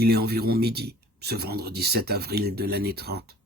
Il est environ midi, ce vendredi 7 avril de l'année 30.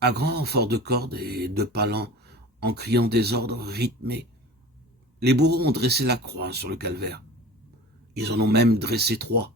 À grand renfort de cordes et de palans, en criant des ordres rythmés, les bourreaux ont dressé la croix sur le calvaire. Ils en ont même dressé 3,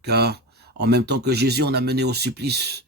car en même temps que Jésus, on a mené au supplice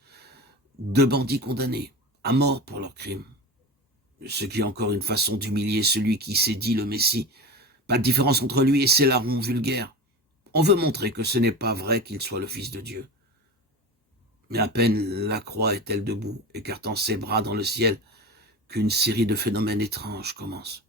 2 bandits condamnés, à mort pour leurs crimes. Ce qui est encore une façon d'humilier celui qui s'est dit le Messie. Pas de différence entre lui et ces larrons vulgaires. On veut montrer que ce n'est pas vrai qu'il soit le Fils de Dieu. Mais à peine la croix est-elle debout, écartant ses bras dans le ciel, qu'une série de phénomènes étranges commence.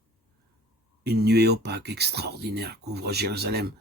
Une nuée opaque extraordinaire couvre Jérusalem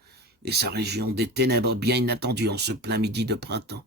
et sa région, des ténèbres bien inattendues en ce plein midi de printemps.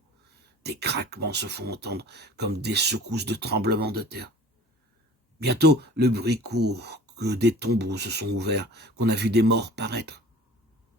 Des craquements se font entendre comme des secousses de tremblements de terre. Bientôt, le bruit court que des tombeaux se sont ouverts, qu'on a vu des morts paraître.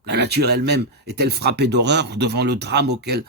La nature elle-même est-elle frappée d'horreur devant le drame auquel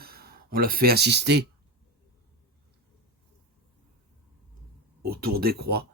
on l'a fait assister? Autour des croix,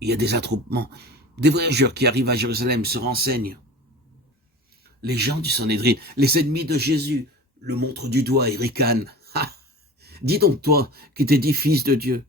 il y a des attroupements. Des voyageurs qui arrivent à Jérusalem se renseignent. Les gens du Sanhédrin, les ennemis de Jésus, le montrent du doigt et ricanent. Ah, dis donc toi, qui t'es dit fils de Dieu,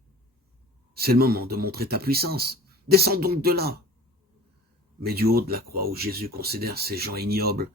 c'est le moment de montrer ta puissance. Descends donc de là. Mais du haut de la croix où Jésus considère ces gens ignobles,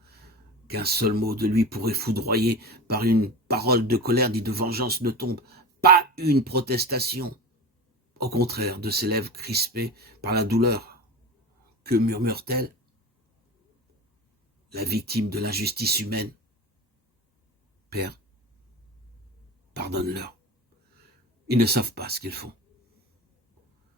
qu'un seul mot de lui pourrait foudroyer par une parole de colère ni de vengeance ne tombe, pas une protestation. Au contraire de ses lèvres crispées par la douleur, que murmure-t-elle? La victime de l'injustice humaine. Père, pardonne-leur. Ils ne savent pas ce qu'ils font.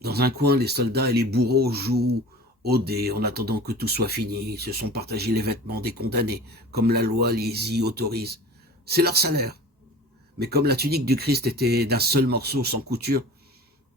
Dans un coin, les soldats et les bourreaux jouent au dé en attendant que tout soit fini. Ils se sont partagés les vêtements des condamnés, comme la loi les y autorise. C'est leur salaire. Mais comme la tunique du Christ était d'un seul morceau sans couture,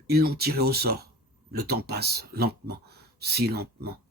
ils l'ont tiré au sort. Le temps passe, lentement, si lentement.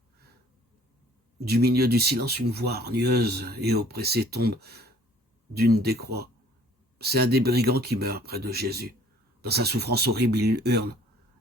Du milieu du silence, une voix hargneuse et oppressée tombe d'une des croix. C'est un des brigands qui meurt près de Jésus. Dans sa souffrance horrible, il hurle,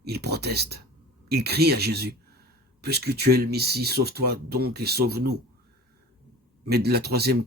il proteste, il crie à Jésus. « Puisque tu es le Messie, sauve-toi donc et sauve-nous. » Mais de la 3e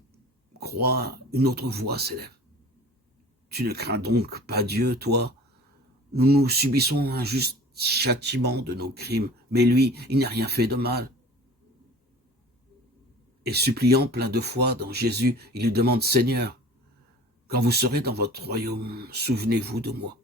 croix, une autre voix s'élève. « Tu ne crains donc pas Dieu, toi? Nous subissons un juste châtiment de nos crimes, mais lui, il n'a rien fait de mal. » Et suppliant plein de foi dans Jésus, il lui demande « Seigneur, quand vous serez dans votre royaume, souvenez-vous de moi. »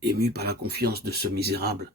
Ému par la confiance de ce misérable,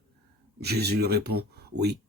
Jésus lui répond « Oui,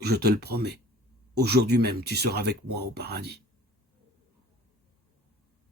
je te le promets, aujourd'hui même tu seras avec moi au paradis. »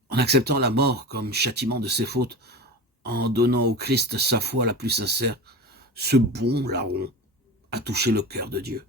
En acceptant la mort comme châtiment de ses fautes, en donnant au Christ sa foi la plus sincère, ce bon larron a touché le cœur de Dieu.